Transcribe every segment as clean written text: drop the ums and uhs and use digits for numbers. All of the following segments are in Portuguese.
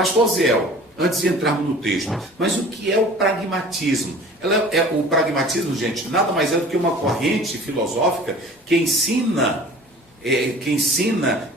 Pastor Ziel, antes de entrarmos no texto, mas o que é o pragmatismo? O pragmatismo, gente, nada mais é do que uma corrente filosófica que ensina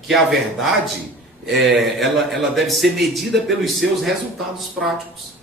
que a verdade ela deve ser medida pelos seus resultados práticos.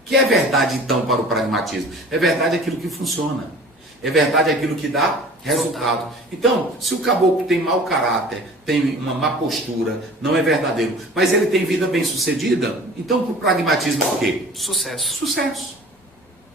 O que é verdade, então, para o pragmatismo? É verdade aquilo que funciona. É verdade aquilo que dá resultado. Então, se o caboclo tem mau caráter, tem uma má postura, não é verdadeiro, mas ele tem vida bem sucedida, então para o pragmatismo é o quê? Sucesso. Sucesso.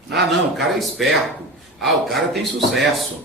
Ah, não, o cara é esperto. Ah, o cara tem sucesso.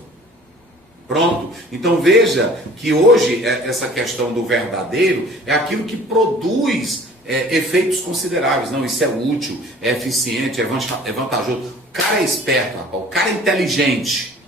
Pronto. Então veja que hoje essa questão do verdadeiro é aquilo que produz efeitos consideráveis. Não, isso é útil, é eficiente, é vantajoso. O cara é esperto, rapaz. O cara é inteligente.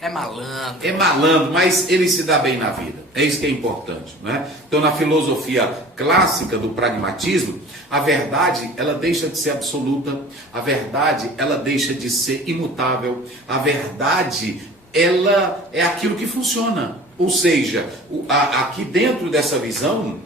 É malandro. É malandro, mas ele se dá bem na vida. É isso que é importante, né? Então, na filosofia clássica do pragmatismo, a verdade, ela deixa de ser absoluta. A verdade, ela deixa de ser imutável. A verdade, ela é aquilo que funciona. Ou seja, aqui dentro dessa visão,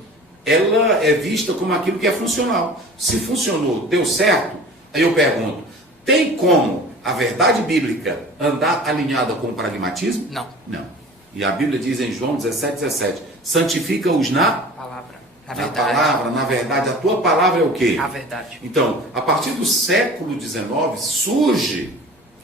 ela é vista como aquilo que é funcional. Se funcionou, deu certo, aí eu pergunto, tem como a verdade bíblica andar alinhada com o pragmatismo? Não. Não. E a Bíblia diz em João 17:17, santifica-os na Palavra. Na verdade. verdade. Na verdade. A tua palavra é o quê? A verdade. Então, a partir do século XIX, surge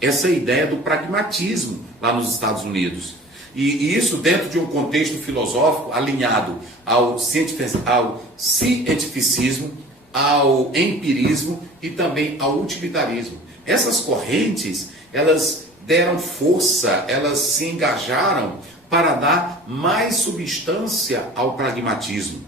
essa ideia do pragmatismo lá nos Estados Unidos. E isso dentro de um contexto filosófico alinhado ao cientificismo, ao empirismo e também ao utilitarismo. Essas correntes, elas deram força, elas se engajaram para dar mais substância ao pragmatismo.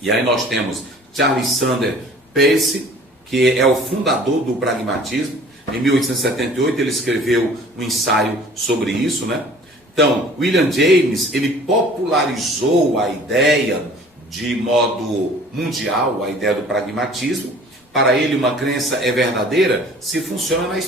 E aí nós temos Charles Sanders Peirce, que é o fundador do pragmatismo. Em 1878 ele escreveu um ensaio sobre isso, né? Então, William James, ele popularizou a ideia de modo mundial, a ideia do pragmatismo. Para ele, uma crença é verdadeira se funciona na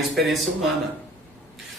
experiência humana.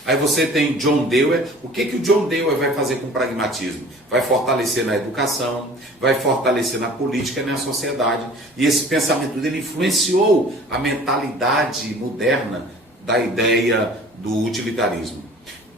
Aí você tem John Dewey. O que o John Dewey vai fazer com o pragmatismo? Vai fortalecer na educação, vai fortalecer na política e na sociedade. E esse pensamento dele influenciou a mentalidade moderna da ideia do utilitarismo.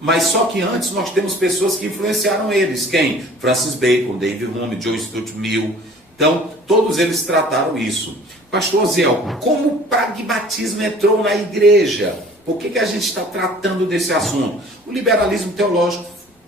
Mas só que antes nós temos pessoas que influenciaram eles. Quem? Francis Bacon, David Hume, John Stuart Mill. Então, todos eles trataram isso. Pastor Ziel, como o pragmatismo entrou na igreja? Por que a gente está tratando desse assunto? O liberalismo teológico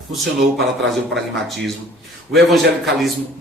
funcionou para trazer o pragmatismo. O evangelicalismo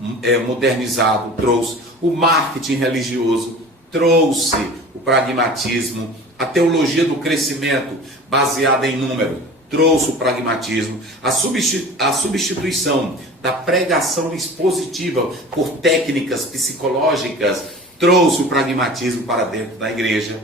modernizado trouxe. O marketing religioso trouxe o pragmatismo. A teologia do crescimento baseada em número trouxe o pragmatismo. A substituição da pregação expositiva por técnicas psicológicas trouxe o pragmatismo para dentro da igreja.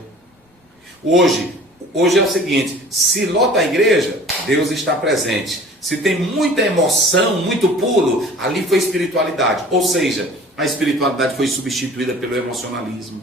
Hoje é o seguinte, se lota a igreja, Deus está presente. Se tem muita emoção, muito pulo, ali foi espiritualidade. Ou seja, a espiritualidade foi substituída pelo emocionalismo.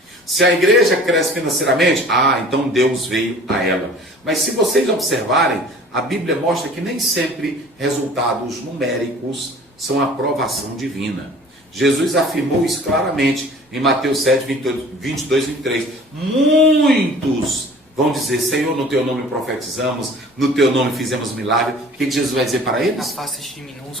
Se a igreja cresce financeiramente, então Deus veio a ela. Mas se vocês observarem, a Bíblia mostra que nem sempre resultados numéricos são aprovação divina. Jesus afirmou isso claramente em Mateus 7, 22 e 23. Muitos vão dizer, Senhor, no teu nome profetizamos, no teu nome fizemos milagre. O que Jesus vai dizer para eles? Afasta de mim, não os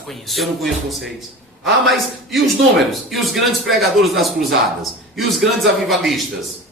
conheço. Eu não conheço vocês. Mas e os números? E os grandes pregadores das cruzadas? E os grandes avivalistas?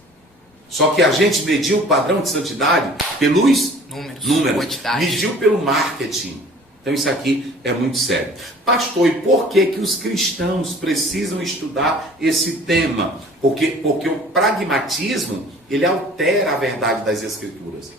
Só que a gente mediu o padrão de santidade pelos números. Quantidade. Mediu pelo marketing. Então isso aqui é muito sério. Pastor, e por que os cristãos precisam estudar esse tema? Porque o pragmatismo, ele altera a verdade das Escrituras.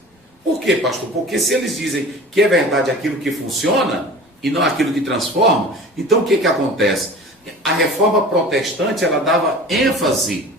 Por quê, pastor? Porque se eles dizem que é verdade aquilo que funciona e não aquilo que transforma, então o que acontece? A reforma protestante, ela dava ênfase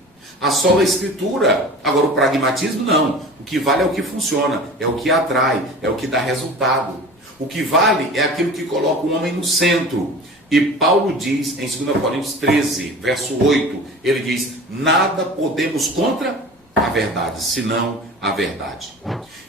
à sola escritura. Agora o pragmatismo não. O que vale é o que funciona, é o que atrai, é o que dá resultado. O que vale é aquilo que coloca o homem no centro. E Paulo diz em 2 Coríntios 13, verso 8, ele diz, nada podemos contra a verdade, senão a verdade.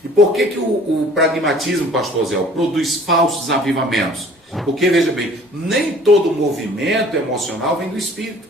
E por que o pragmatismo, pastor Zé, produz falsos avivamentos? Porque, veja bem, nem todo movimento emocional vem do Espírito.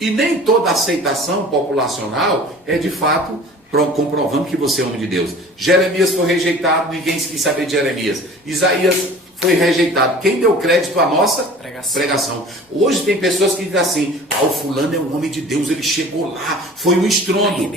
E nem toda aceitação populacional é de fato comprovando que você é homem de Deus. Jeremias foi rejeitado, ninguém quis saber de Jeremias. Isaías foi rejeitado. Quem deu crédito à nossa pregação? Hoje tem pessoas que dizem assim: o fulano é um homem de Deus, ele chegou lá, foi um estrondo.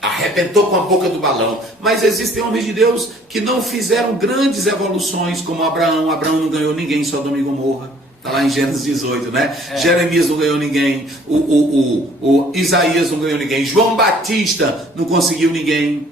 Arrebentou com a boca do balão. Mas existem homens de Deus que não fizeram grandes evoluções, como Abraão. Abraão não ganhou ninguém, Sodoma e Gomorra. Está lá em Gênesis 18, né? Jeremias não ganhou ninguém. O Isaías não ganhou ninguém. João Batista não conseguiu ninguém.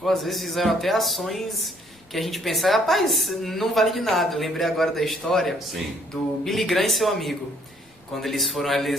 Ou às vezes fizeram até ações que a gente pensa, rapaz, não vale de nada. Eu lembrei agora da história do Billy Graham e seu amigo. Quando eles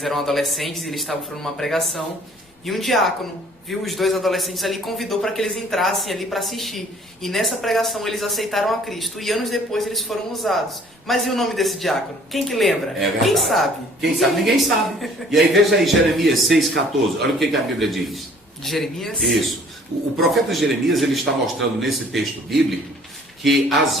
eram adolescentes, eles estavam fazendo uma pregação, e um diácono viu os dois adolescentes ali e convidou para que eles entrassem ali para assistir. E nessa pregação eles aceitaram a Cristo, e anos depois eles foram usados. Mas e o nome desse diácono? Quem que lembra? Quem sabe? Quem sabe? Ninguém sabe. E aí veja aí Jeremias 6,14, olha o que a Bíblia diz. De Jeremias? Isso. O profeta Jeremias, ele está mostrando nesse texto bíblico que às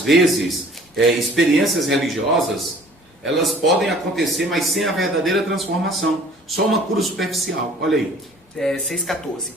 vezes experiências religiosas elas podem acontecer, mas sem a verdadeira transformação. Só uma cura superficial. Olha aí. 6,14.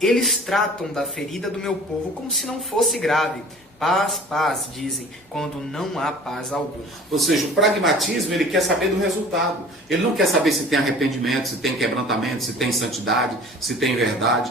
Eles tratam da ferida do meu povo como se não fosse grave. Paz, paz, dizem, quando não há paz alguma. Ou seja, o pragmatismo, ele quer saber do resultado. Ele não quer saber se tem arrependimento, se tem quebrantamento, se tem santidade, se tem verdade.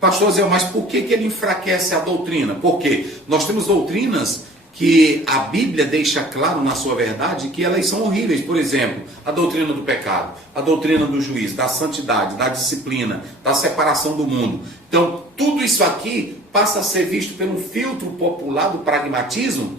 Pastor Zé, mas por que ele enfraquece a doutrina? Porque nós temos doutrinas que a Bíblia deixa claro na sua verdade que elas são horríveis. Por exemplo, a doutrina do pecado, a doutrina do juízo, da santidade, da disciplina, da separação do mundo. Então, tudo isso aqui passa a ser visto pelo filtro popular do pragmatismo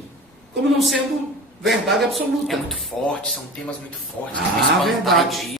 como não sendo verdade absoluta. É muito forte, são temas muito fortes. Verdade.